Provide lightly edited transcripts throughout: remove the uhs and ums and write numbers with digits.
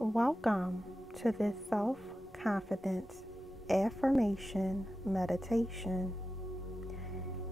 Welcome to this Self Confidence Affirmation Meditation.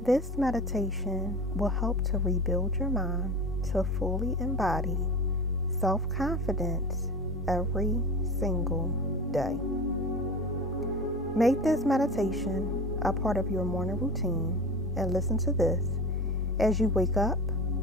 This meditation will help to rebuild your mind to fully embody self confidence every single day. Make this meditation a part of your morning routine and listen to this as you wake up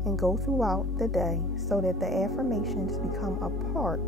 and go throughout the day so that the affirmations become a part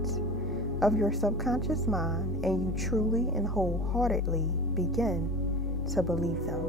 of your subconscious mind and you truly and wholeheartedly begin to believe them.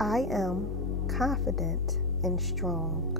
I am confident and strong.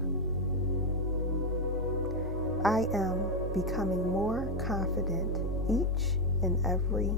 I am becoming more confident each and every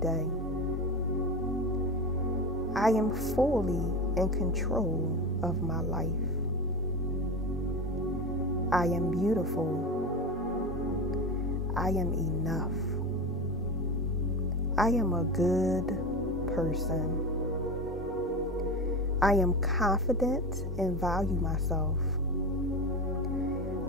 day. I am fully in control of my life. I am beautiful. I am enough. I am a good person. I am confident and value myself.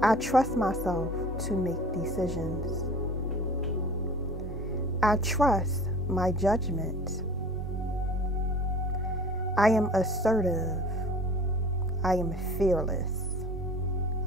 I trust myself to make decisions. I trust my judgment. I am assertive. I am fearless.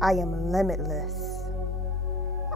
I am limitless.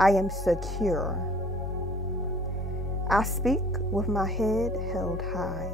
I am secure. I speak with my head held high.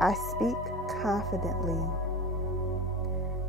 I speak confidently.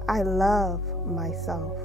I love myself.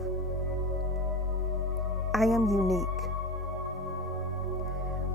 I am unique.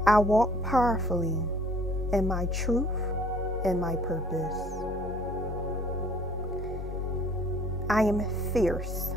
I walk powerfully in my truth and my purpose. I am fierce.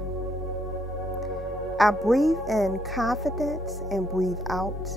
I breathe in confidence and breathe out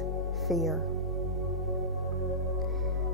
fear.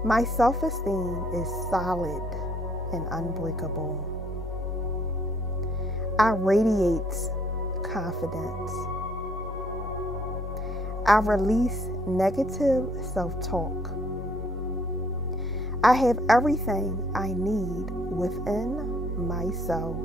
My self-esteem is solid and unbreakable. I radiate confidence. I release negative self-talk. I have everything I need within myself.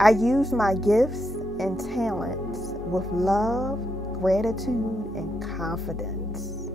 I use my gifts and talents with love, gratitude, and confidence.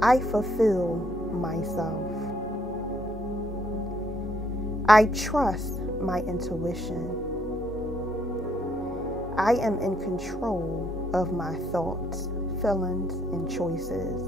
I fulfill myself. I trust my intuition. I am in control of my thoughts, feelings, and choices.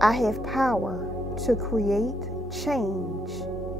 I have power to create change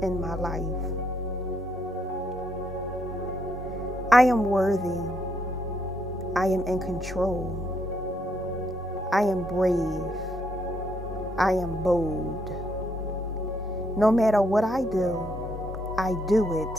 in my life. I am worthy. I am in control. I am brave. I am bold. No matter what I do it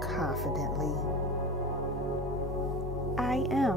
confidently. I am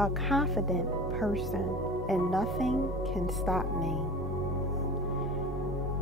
a confident person and nothing can stop me.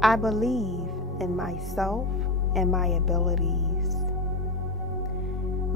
I believe in myself and my abilities.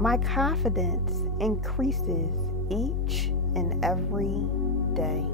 My confidence increases each and every day.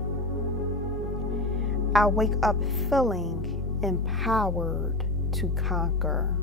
I wake up feeling empowered to conquer.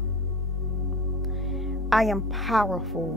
I am powerful.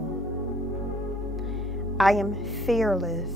I am fearless.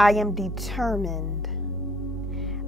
I am determined.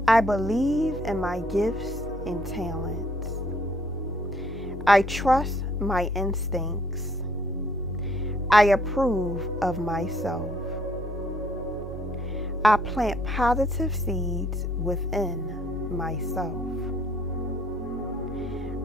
I believe in my gifts and talents. I trust my instincts. I approve of myself. I plant positive seeds within myself.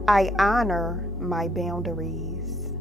I honor my boundaries.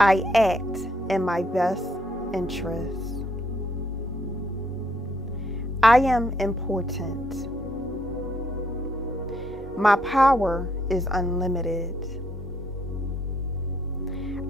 I act in my best interests. I am important. My power is unlimited.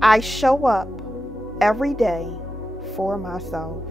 I show up every day for myself.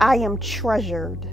I am treasured.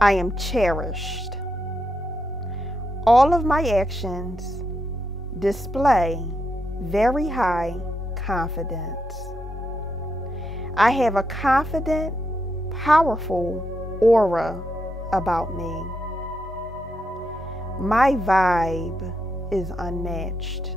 I am cherished. All of my actions display very high confidence. I have a confident, powerful aura about me. My vibe is unmatched.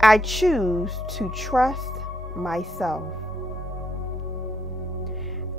I choose to trust myself.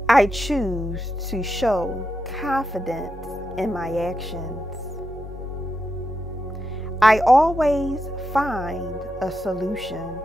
I choose to show confidence in my actions. I always find a solution.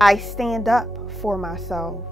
I stand up for myself.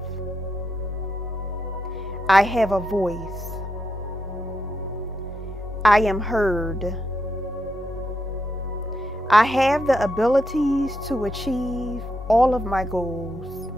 I have a voice. I am heard. I have the abilities to achieve all of my goals.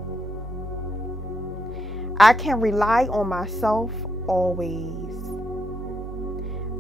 I can rely on myself always.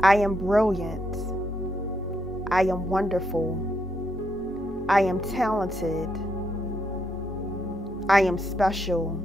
I am brilliant. I am wonderful. I am talented. I am special.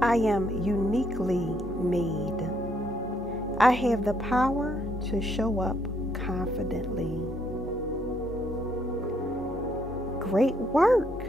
I am uniquely made. I have the power to show up confidently. Great work!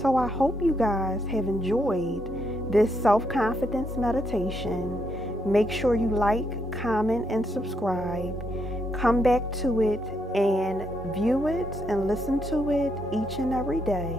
So I hope you guys have enjoyed this self-confidence meditation. Make sure you like, comment, and subscribe. Come back to it and view it and listen to it each and every day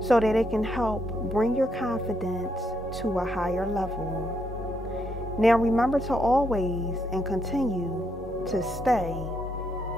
so that it can help bring your confidence to a higher level. Now remember to always and continue to stay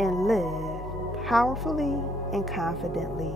and live powerfully and confidently.